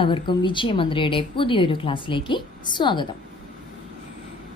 എല്ലാവർക്കും വിജയമന്ത്രിയുടെ പുതിയൊരു ക്ലാസ്സിലേക്ക് സ്വാഗതം.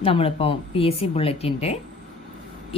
നമ്മളിപ്പോൾ PSC ബുള്ളറ്റിൻ്റെ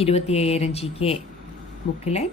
25,000 GK ബുക്കിലെ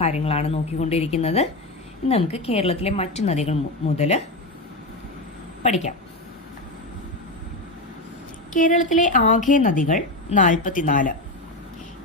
കാര്യങ്ങളാണ് നോക്കിക്കൊണ്ടിരിക്കുന്നത്. ഇന്ന് നമുക്ക് കേരളത്തിലെ മറ്റു നദികൾ മുതൽ പഠിക്കാം. കേരളത്തിലെ ആകെ നദികൾ 44.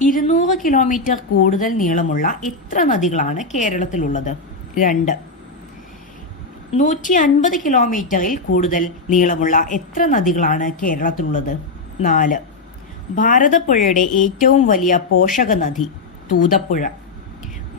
200 കിലോമീറ്റർ കൂടുതൽ നീളമുള്ള എത്ര നദികളാണ് കേരളത്തിലുള്ളത്? 2. 150 കിലോമീറ്ററിൽ കൂടുതൽ നീളമുള്ള എത്ര നദികളാണ് കേരളത്തിലുള്ളത്? 4. ഭാരതപ്പുഴയുടെ ഏറ്റവും വലിയ പോഷക നദി തൂതപ്പുഴ.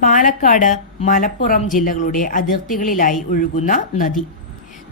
പാലക്കാട്, മലപ്പുറം ജില്ലകളുടെ അതിർത്തികളിലായി ഒഴുകുന്ന നദി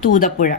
തൂതപ്പുഴ.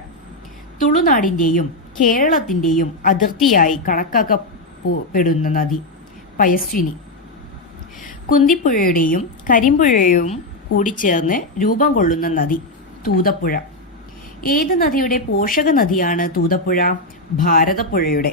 തുളുനാടിൻ്റെയും കേരളത്തിൻ്റെയും അതിർത്തിയായി കണക്കാക്കപ്പെടുന്ന നദി പയസ്വിനി. കുന്തിപ്പുഴയുടെയും കരിമ്പുഴയും കൂടിച്ചേർന്ന് രൂപം കൊള്ളുന്ന നദി തൂതപ്പുഴ. ഏത് നദിയുടെ പോഷക നദിയാണ് തൂതപ്പുഴ? ഭാരതപ്പുഴയുടെ.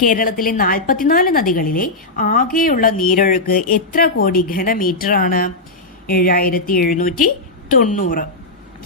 കേരളത്തിലെ 44 നദികളിലെ ആകെയുള്ള നീരൊഴുക്ക് എത്ര കോടി ഘനമീറ്ററാണ്? 7790.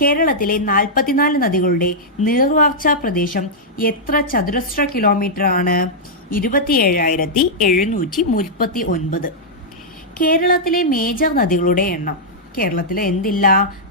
കേരളത്തിലെ 44 നദികളുടെ നീർവാർച്ചാ പ്രദേശം എത്ര ചതുരശ്ര കിലോമീറ്റർ ആണ്? 27,739. കേരളത്തിലെ മേജർ നദികളുടെ എണ്ണം. കേരളത്തിൽ എന്തില്ല?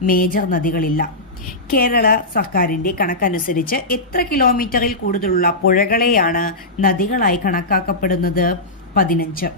മേജർ നദികളില്ല. കേരള സർക്കാരിന്റെ കണക്കനുസരിച്ച് എത്ര കിലോമീറ്ററിൽ കൂടുതലുള്ള പുഴകളെയാണ് നദികളായി കണക്കാക്കപ്പെടുന്നത്? 15.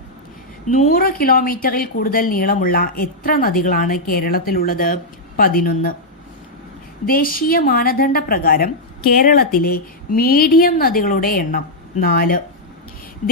100 കിലോമീറ്ററിൽ കൂടുതൽ നീളമുള്ള എത്ര നദികളാണ് കേരളത്തിലുള്ളത്? 11. ദേശീയ മാനദണ്ഡ പ്രകാരം കേരളത്തിലെ മീഡിയം നദികളുടെ എണ്ണം 4.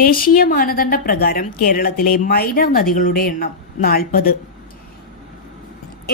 ദേശീയ മാനദണ്ഡ പ്രകാരം കേരളത്തിലെ മൈനർ നദികളുടെ എണ്ണം 40.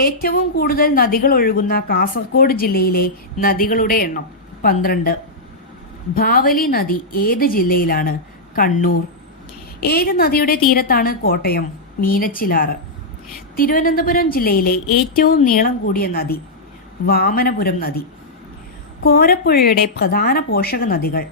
ഏറ്റവും കൂടുതൽ നദികൾ ഒഴുകുന്ന കാസർഗോഡ് ജില്ലയിലെ നദികളുടെ എണ്ണം 12. ഭാവലി നദി ഏത് ജില്ലയിലാണ്? കണ്ണൂർ. ഏത് നദിയുടെ തീരത്താണ് കോട്ടയം? മീനച്ചിലാറ്. തിരുവനന്തപുരം ജില്ലയിലെ ഏറ്റവും നീളം കൂടിയ നദി വാമനപുരം നദി. കോരപ്പുഴയുടെ പ്രധാന പോഷക നദികൾ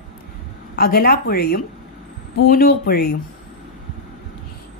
അകലാപ്പുഴയും പൂനൂർ പുഴയും.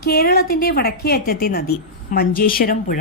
കേരളത്തിന്റെ വടക്കേ അറ്റത്തെ നദി മഞ്ചേശ്വരം പുഴ.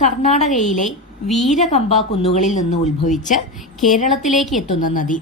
കർണാടകയിലെ വീരകമ്പ കുന്നുകളിൽ നിന്ന് ഉത്ഭവിച്ച് കേരളത്തിലേക്ക് എത്തുന്ന നദി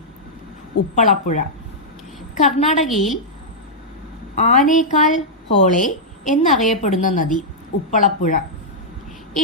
ഉപ്പളപ്പുഴ. കർണാടകയിൽ ആനേക്കാൽ ഹോളെ എന്നറിയപ്പെടുന്ന നദി ഉപ്പളപ്പുഴ.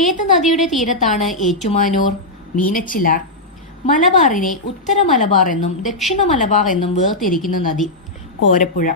ഏത് നദിയുടെ തീരത്താണ് ഏറ്റുമാനൂർ? മീനച്ചിലാർ. മലബാറിനെ ഉത്തര മലബാർ എന്നും ദക്ഷിണ മലബാർ എന്നും വേർതിരിക്കുന്ന നദി കോരപ്പുഴ.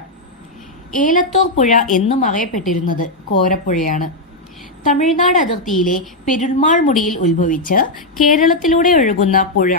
ഏലത്തൂർ പുഴ എന്നും അറിയപ്പെട്ടിരുന്നത് കോരപ്പുഴയാണ്. തമിഴ്നാട് അതിർത്തിയിലെ പെരുമാൾമുടിയിൽ ഉത്ഭവിച്ച് കേരളത്തിലൂടെ ഒഴുകുന്ന പുഴ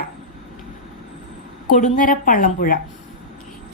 കൊടുങ്ങരപ്പള്ളം പുഴ.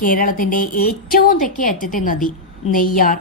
കേരളത്തിന്റെ ഏറ്റവും തെക്കേ അറ്റത്തെ നദി നെയ്യാർ.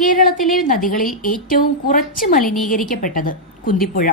കേരളത്തിലെ നദികളിൽ ഏറ്റവും കുറച്ച് മലിനീകരിക്കപ്പെട്ടത് കുന്തിപ്പുഴ.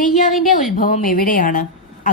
നെയ്യാറിന്റെ ഉത്ഭവം എവിടെയാണ്?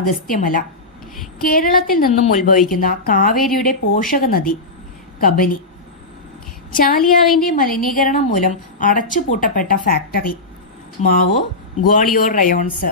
അഗസ്ത്യമല. കേരളത്തിൽ നിന്നും ഉത്ഭവിക്കുന്ന കാവേരിയുടെ പോഷക നദി കബനി. ചാലിയാറിന്റെ മലിനീകരണം മൂലം അടച്ചുപൂട്ടപ്പെട്ട ഫാക്ടറി മാവോ ഗ്വാളിയോർ റയോൺസ്.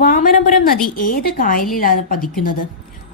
വാമനപുരം നദി ഏത് കായലിലാണ് പതിക്കുന്നത്?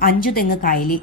അഞ്ചുതെങ്ങ് കായലിൽ.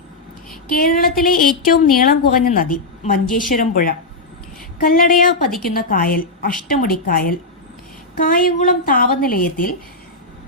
കേരളത്തിലെ ഏറ്റവും നീളം കുറഞ്ഞ നദി മഞ്ചേശ്വരം പുഴ. കല്ലടയാർ പതിക്കുന്ന കായൽ അഷ്ടമുടിക്കായൽ. കായംകുളം താപനിലയത്തിൽ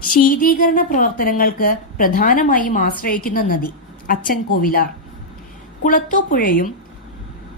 ശീതീകരണ പ്രവർത്തനങ്ങൾക്ക് പ്രധാനമായും ആശ്രയിക്കുന്ന നദി അച്ചൻകോവിലാർ. കുളത്തൂപ്പുഴയും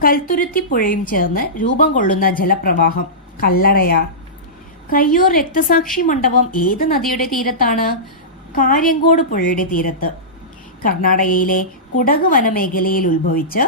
കൽത്തുരുത്തിപ്പുഴയും ചേർന്ന് രൂപം കൊള്ളുന്ന ജലപ്രവാഹം കല്ലടയാർ. കയ്യൂർ രക്തസാക്ഷി മണ്ഡപം ഏത് നദിയുടെ തീരത്താണ്? കാര്യങ്കോട് പുഴയുടെ തീരത്ത്. കർണാടകയിലെ കുടക് വനമേഖലയിൽ ഉത്ഭവിച്ച്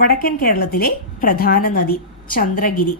വടക്കൻ കേരളത്തിലെ പ്രധാന നദി ചന്ദ്രഗിരി.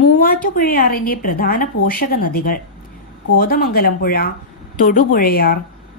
മൂവാറ്റുപുഴയാറിന്റെ പ്രധാന പോഷക നദികൾ കോതമംഗലം പുഴ, തൊടുപുഴയാർ,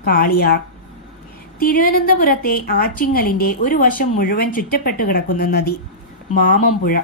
കാളിയാർ. തിരുവനന്തപുരത്തെ ആറ്റിങ്ങലിന്റെ ഒരു വശം മുഴുവൻ ചുറ്റപ്പെട്ടു കിടക്കുന്ന നദി മാമംപുഴ.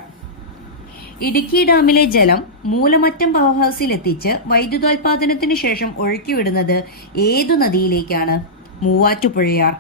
ഇടുക്കി ഡാമിലെ ജലം മൂലമറ്റം പവർ ഹൗസിൽ എത്തിച്ച് വൈദ്യുതോൽപാദനത്തിനു ശേഷം ഒഴുക്കിവിടുന്നത് ഏതു നദിയിലേക്കാണ്? മൂവാറ്റുപുഴയാർ.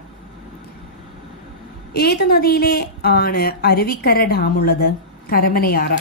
ഏത് നദിയിലെ ആണ് അരുവിക്കര ഡാമുള്ളത്? കരമനയാറ്.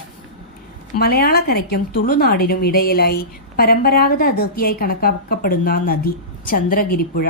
മലയാളക്കരയ്ക്കും തുളുനാടിനും ഇടയിലായി പരമ്പരാഗത അതിർത്തിയായി കണക്കാക്കപ്പെടുന്ന നദി ചന്ദ്രഗിരിപ്പുഴ.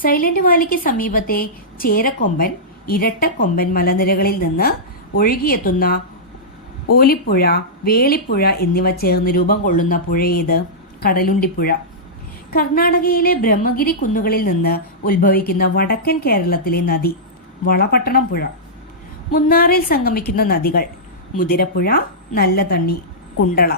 സൈലന്റ് വാലിക്ക് സമീപത്തെ ചേരക്കൊമ്പൻ, ഇരട്ടക്കൊമ്പൻ മലനിരകളിൽ നിന്ന് ഒഴുകിയെത്തുന്ന ഓലിപ്പുഴ, വേളിപ്പുഴ എന്നിവ ചേർന്ന് രൂപം കൊള്ളുന്ന പുഴയേത്? കടലുണ്ടിപ്പുഴ. കർണാടകയിലെ ബ്രഹ്മഗിരി കുന്നുകളിൽ നിന്ന് ഉത്ഭവിക്കുന്ന വടക്കൻ കേരളത്തിലെ നദി? വളപട്ടണം പുഴ. മുന്നാറിൽ സംഗമിക്കുന്ന നദികൾ? മുതിരപ്പുഴ, നല്ലതണ്ണി, കുണ്ടള.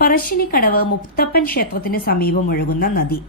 പറശ്ശിനിക്കടവ് മുത്തപ്പൻ ക്ഷേത്രത്തിന് സമീപം ഒഴുകുന്ന നദി?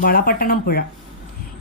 വളപട്ടണം പുഴ.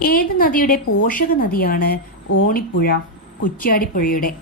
ഏത് നദിയുടെ പോഷക നദിയാണ് ഓണിപ്പുഴ? കുറ്റ്യാടിപ്പുഴയുടെ.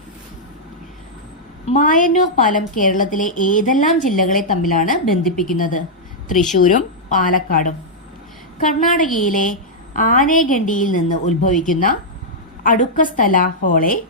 മായന്നൂർ പാലം കേരളത്തിലെ ഏതെല്ലാം ജില്ലകളെ തമ്മിലാണ് ബന്ധിപ്പിക്കുന്നത്? തൃശൂരും പാലക്കാടും. കർണാടകയിലെ ആനേഗണ്ടിയിൽ നിന്ന് ഉത്ഭവിക്കുന്ന അടുക്കസ്ഥല ഹോളെ,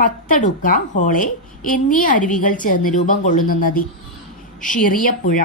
പത്തടുക്ക ഹോളെ എന്നീ അരുവികൾ ചേർന്ന് രൂപം കൊള്ളുന്ന നദി? ഷിറിയപ്പുഴ.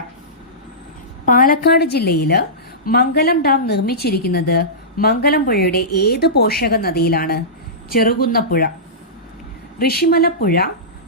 പാലക്കാട് ജില്ലയിൽ മംഗലം ഡാം നിർമ്മിച്ചിരിക്കുന്നത് മംഗലം പുഴയുടെ ഏത് പോഷക നദിയിലാണ്? ചെറുകുന്നപ്പുഴ. ഋഷിമലപ്പുഴ,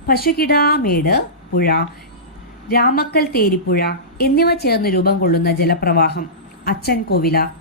പശുകിടാമേട് പുഴ, രാമക്കൽ തേരിപ്പുഴ എന്നിവ ചേർന്ന് രൂപം കൊള്ളുന്ന ജലപ്രവാഹം? അച്ചൻകോവിലാർ.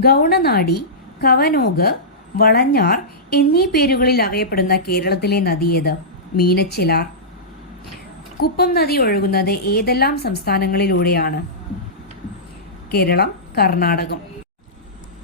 ഗൗണനാടി, കവനോഗ്, വളഞ്ഞാർ എന്നീ പേരുകളിൽ അറിയപ്പെടുന്ന കേരളത്തിലെ നദിയേത്? മീനച്ചിലാർ. കുപ്പം നദി ഒഴുകുന്നത് ഏതെല്ലാം സംസ്ഥാനങ്ങളിലൂടെയാണ്? കേരളം, കർണാടകം.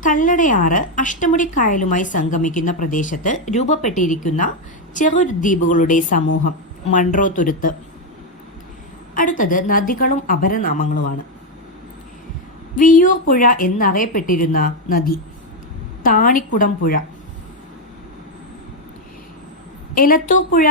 കല്ലടയാറ് അഷ്ടമുടിക്കായലുമായി സംഗമിക്കുന്ന പ്രദേശത്ത് രൂപപ്പെട്ടിരിക്കുന്ന ചെറുദ്വീപുകളുടെ സമൂഹം? മൺട്രോ തുരുത്ത്. അടുത്തത് നദികളും അപരനാമങ്ങളുമാണ്. വിയ്യൂർ പുഴ എന്നറിയപ്പെട്ടിരുന്ന നദി? താണിക്കുടം പുഴ. എലത്തൂർ പുഴ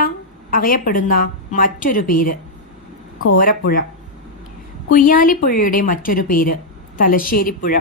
അറിയപ്പെടുന്ന മറ്റൊരു പേര്? കോരപ്പുഴ. കുയ്യാലിപ്പുഴയുടെ മറ്റൊരു പേര്? തലശ്ശേരിപ്പുഴ.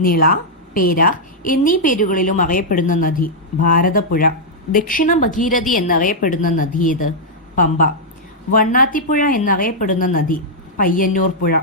നിള, പേരാർ എന്നീ പേരുകളിലും അറിയപ്പെടുന്ന നദി? ഭാരതപ്പുഴ. ദക്ഷിണ ഭഗീരഥി എന്നറിയപ്പെടുന്ന നദി ഏത്? പമ്പ. വണ്ണാത്തിപ്പുഴ എന്നറിയപ്പെടുന്ന നദി? പയ്യന്നൂർ പുഴ.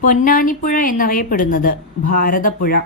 പൊന്നാനിപ്പുഴ എന്നറിയപ്പെടുന്നത്? ഭാരതപ്പുഴ.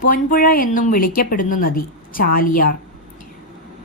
പൊൻപുഴ എന്നും വിളിക്കപ്പെടുന്ന നദി? ചാലിയാർ.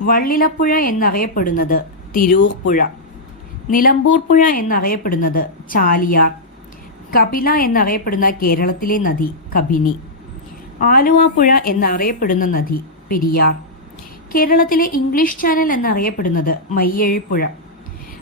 വള്ളിലപ്പുഴ എന്നറിയപ്പെടുന്നത്? തിരൂർ പുഴ. നിലമ്പൂർ പുഴ എന്നറിയപ്പെടുന്നത്? ചാലിയാർ. കപില എന്നറിയപ്പെടുന്ന കേരളത്തിലെ നദി? കബിനി. ആലുവ പുഴ എന്നറിയപ്പെടുന്ന നദി? പെരിയാർ. കേരളത്തിലെ ഇംഗ്ലീഷ് ചാനൽ എന്നറിയപ്പെടുന്നത്? മയ്യഴിപ്പുഴ.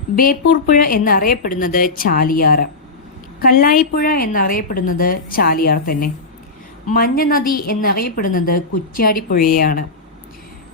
ബേപ്പൂർ പുഴ എന്നറിയപ്പെടുന്നത്? ചാലിയാർ. കല്ലായിപ്പുഴ എന്നറിയപ്പെടുന്നത്? ചാലിയാർ തന്നെ. മഞ്ഞ നദി എന്നറിയപ്പെടുന്നത്? കുറ്റ്യാടിപ്പുഴയാണ്.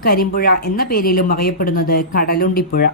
കരിമ്പുഴ എന്ന പേരിലും അറിയപ്പെടുന്നത്? കടലുണ്ടിപ്പുഴ.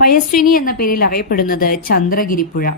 പയസ്വിനി എന്ന പേരിൽ അറിയപ്പെടുന്നത്? ചന്ദ്രഗിരിപ്പുഴ.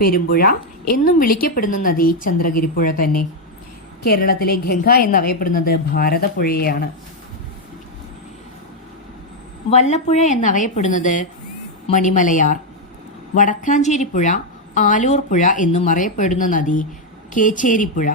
പെരുമ്പുഴ എന്നും വിളിക്കപ്പെടുന്ന നദി? ചന്ദ്രഗിരിപ്പുഴ തന്നെ. കേരളത്തിലെ ഗംഗ എന്നറിയപ്പെടുന്നത്? ഭാരതപ്പുഴയാണ്. വല്ലപ്പുഴ എന്നറിയപ്പെടുന്നത്? മണിമലയാർ. വടക്കാഞ്ചേരിപ്പുഴ, ആലൂർ പുഴ എന്നും അറിയപ്പെടുന്ന നദി? കേച്ചേരിപ്പുഴ.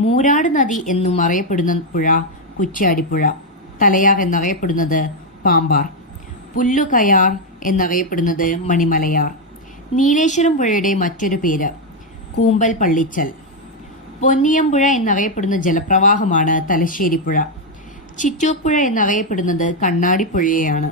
മൂരാട് നദി എന്നും അറിയപ്പെടുന്ന പുഴ? കുറ്റ്യാടിപ്പുഴ. തലയാർ എന്നറിയപ്പെടുന്നത്? പാമ്പാർ. പുല്ലുകയാർ എന്നറിയപ്പെടുന്നത്? മണിമലയാർ. നീലേശ്വരം പുഴയുടെ മറ്റൊരു പേര്? കൂമ്പൽ പള്ളിച്ചൽ. പൊന്നിയമ്പുഴ എന്നറിയപ്പെടുന്ന ജലപ്രവാഹമാണ്? തലശ്ശേരിപ്പുഴ. ചിറ്റൂർപ്പുഴ എന്നറിയപ്പെടുന്നത്? കണ്ണാടിപ്പുഴയാണ്.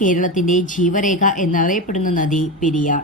കേരളത്തിന്റെ ജീവരേഖ എന്നറിയപ്പെടുന്ന നദി? പെരിയാർ.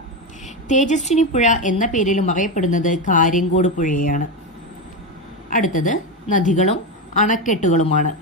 തേജസ്വിനി പുഴ എന്ന പേരിലും അറിയപ്പെടുന്നത്? കാര്യങ്കോട് പുഴയാണ്. അടുത്തത് നദികളും അണക്കെട്ടുകളുമാണ്.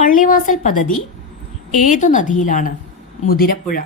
പള്ളിവാസൽ പദ്ധതി ഏതു നദിയിലാണ്? മുതിരപ്പുഴ.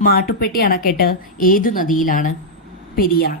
മാട്ടുപ്പെട്ടി അണക്കെട്ട് ഏതു നദിയിലാണ്? പെരിയാർ.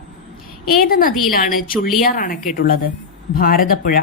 ഏത് നദിയിലാണ് ചുള്ളിയാർ അണക്കെട്ടുള്ളത്? ഭാരതപ്പുഴ.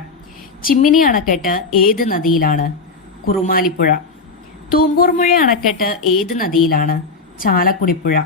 ചിമ്മിനി അണക്കെട്ട് ഏത് നദിയിലാണ്? കുറുമാലിപ്പുഴ. തൂമ്പൂർമുഴ അണക്കെട്ട് ഏത് നദിയിലാണ്? ചാലക്കുടിപ്പുഴ.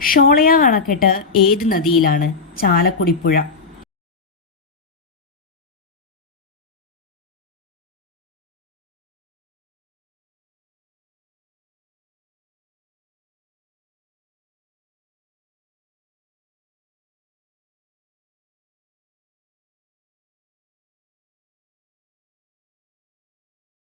ഷോളയാർ അണക്കെട്ട് ഏത് നദിയിലാണ്? ചാലക്കുടിപ്പുഴ.